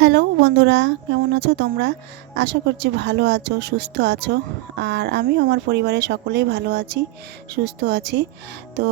Hello বন্ধুরা, কেমন আছো তোমরা? আশা করছি ভালো আছো, সুস্থ আছো। আর আমি আমার পরিবারের সকলেই ভালো আছি, সুস্থ আছি। তো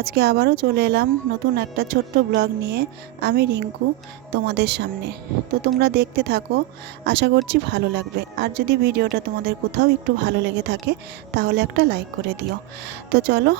আজকে আবারও চলে এলাম নতুন একটা ছোট্ট ব্লগ নিয়ে। আমি রিঙ্কু তোমাদের সামনে। তো তোমরা দেখতে থাকো, আশা করছি ভালো লাগবে। আর যদি ভিডিওটা তোমাদের কোথাও একটু ভালো লেগে থাকে তাহলে একটা লাইক করে দিও। তো চলো,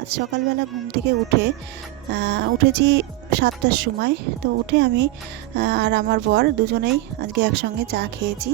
আজ সকালবেলা ঘুম থেকে উঠেছি 7টার সময়। তো উঠে আমি আর আমার বর দুজনেই আজকে একসঙ্গে চা খেয়েছি।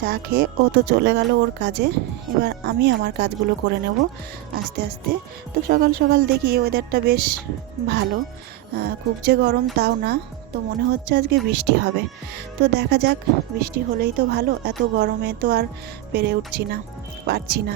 চা খেয়ে ও তো চলে গেল ওর কাজে, এবার আমি আমার কাজগুলো করে নেব আস্তে আস্তে। তো সকাল সকাল দেখি ওয়েদারটা বেশ ভালো, খুব যে গরম তাও না। তো মনে হচ্ছে আজকে বৃষ্টি হবে। তো দেখা যাক, বৃষ্টি হলেই তো ভালো। এত গরমে তো আর পারছি না।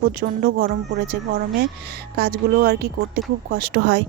প্রচণ্ড গরম পড়েছে, গরমে কাজগুলো আর কি করতে খুব কষ্ট হয়।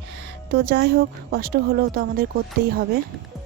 তো যাই হোক, কষ্ট হলেও তো আমাদের করতেই হবে।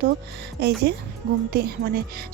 তো এই যে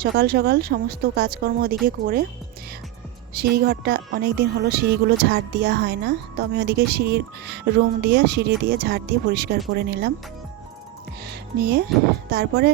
সকাল সকাল সমস্ত কাজকর্ম ওদিকে করে সিঁড়িঘরটা অনেক দিন হলো সিঁড়িগুলো ঝাড় দেওয়া হয় না। তো আমি ওদিকে সিঁড়ি দিয়ে ঝাড় দিয়ে পরিষ্কার করে নিলাম। নিয়ে তারপরে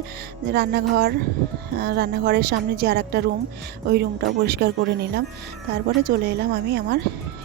রান্নাঘরের সামনে যে আর একটা রুম, ওই রুমটাও পরিষ্কার করে নিলাম। তারপরে চলে এলাম আমি আমার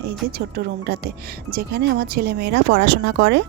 এই যে ছোট্ট রুমটাতে, যেখানে আমার ছেলেমেয়েরা পড়াশোনা করে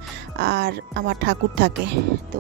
আর আমার ঠাকুর থাকে। তো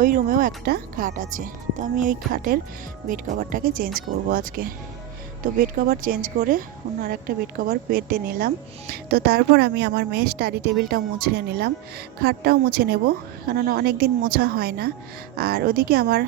ওই রুমেও একটা খাট আছে। তো আমি ওই খাটের বেড কভারটাকে চেঞ্জ করব আজকে। তো বেড কভার চেঞ্জ করে অন্য আর একটা বেড কভার পেতে নিলাম। তো তারপর আমি আমার মেয়ে স্টাডি টেবিলটা মুছে নিলাম, খাটটাও মুছে নেব, কেননা অনেক দিন মোছা হয় না। আর ওদিকে আমার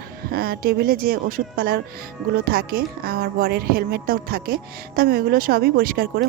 টেবিলে যে ওষুধপালাগুলো থাকে, আমার বরের হেলমেটটাও থাকে। তো আমি ওইগুলো সবই পরিষ্কার করে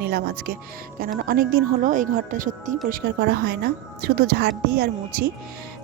নিলাম আজকে, কেননা অনেক দিন হলো এই ঘরটা সত্যিই পরিষ্কার করা হয় না, শুধু ঝাড় দিই আর মুছি।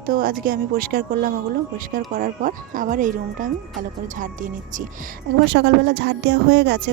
তো আজকে আমি পরিষ্কার করলাম, ওগুলো পরিষ্কার করার পর আবার এই রুমটা আমি ভালো করে ঝাড় দিয়ে নিচ্ছি। একবার সকালবেলা ঝাড় দেওয়া হয়ে গেছে,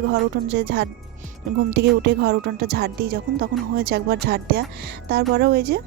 ঘুম থেকে উঠে ঘর উঠোনটা ঝাড় দিই তখন হয়েছে একবার ঝাড় দেওয়া। তারপরেও এই যে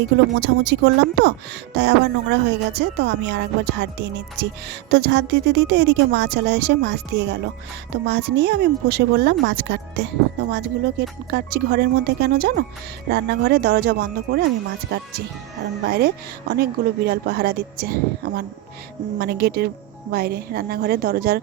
এইগুলো মোছামুছি করলাম, তো তাই আবার নোংরা হয়ে গেছে। তো আমি আর একবার ঝাড় দিয়ে নিচ্ছি। তো ঝাড় দিতে দিতে এদিকে মাছওয়ালা এসে মাছ দিয়ে গেল। তো মাছ নিয়ে আমি বসে পড়লাম মাছ কাটতে। তো মাছগুলো কাটছি ঘরের মধ্যে, কেন জানো? রান্নাঘরে দরজা বন্ধ করে আমি মাছ কাটছি, কারণ বাইরে অনেকগুলো বিড়াল পাহারা দিচ্ছে আমার গেটের বাইরে, রান্নাঘরের দরজার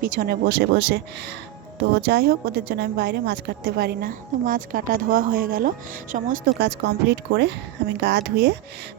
পিছনে বসে বসে। তো যাই হোক, ওদের জন্য আমি বাইরে মাছ কাটতে পারি না। তো মাছ কাটা ধোয়া হয়ে গেল, সমস্ত কাজ কমপ্লিট করে আমি গা ধুয়ে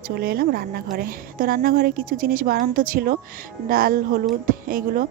চলে এলাম রান্নাঘরে। তো রান্নাঘরে কিছু জিনিস বাড়ন্ত ছিল, ডাল, হলুদ, এইগুলো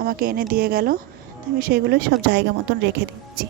আমাকে এনে দিয়ে গেল। তো আমি সেইগুলোই সব জায়গা মতন রেখে দিচ্ছি।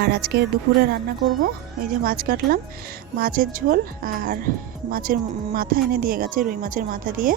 আর আজকে দুপুরে রান্না করব, এই যে মাছ কাটলাম, মাছের ঝোল আর মাছের মাথা এনে দিয়ে গেছে, রুই মাছের মাথা দিয়ে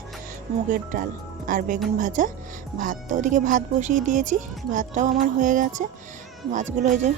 মুগের ডাল আর বেগুন ভাজা, ভাত। তো ওদিকে ভাত বসিয়ে দিয়েছি, ভাতটাও আমার হয়ে গেছে। মাছগুলো এই যে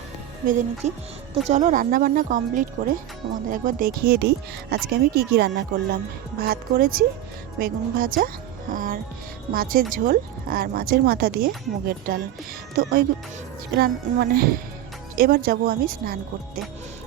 ভেজে নিচ্ছি। তো চলো, রান্না বান্না কমপ্লিট করে তোমাদের একবার দেখিয়ে দিই আজকে আমি কি কি রান্না করলাম। ভাত করেছি, বেগুন ভাজা আর মাছের ঝোল আর মাছের মাথা দিয়ে মুগের ডাল। তো ওই এবার যাব আমি স্নান করতে।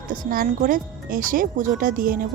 তো স্নান করে এসে পুজোটা দিয়ে নেব।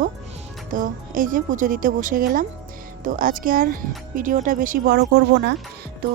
তো এই যে পুজো দিতে বসে গেলাম। তো আজকে আর ভিডিওটা বেশি বড় করব না। তো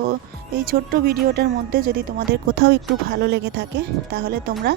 এই ছোট্ট ভিডিওটার মধ্যে যদি তোমাদের কোথাও একটু ভালো লেগে থাকে তাহলে তোমরা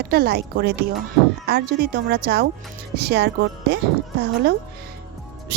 একটা লাইক করে দিও। আর যদি তোমরা চাও শেয়ার করতে তাহলেও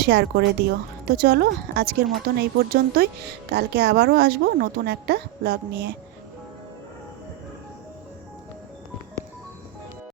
শেয়ার করে দিও। তো চলো, আজকের মতন এই পর্যন্তই। কালকে আবারও আসবো নতুন একটা ব্লগ নিয়ে।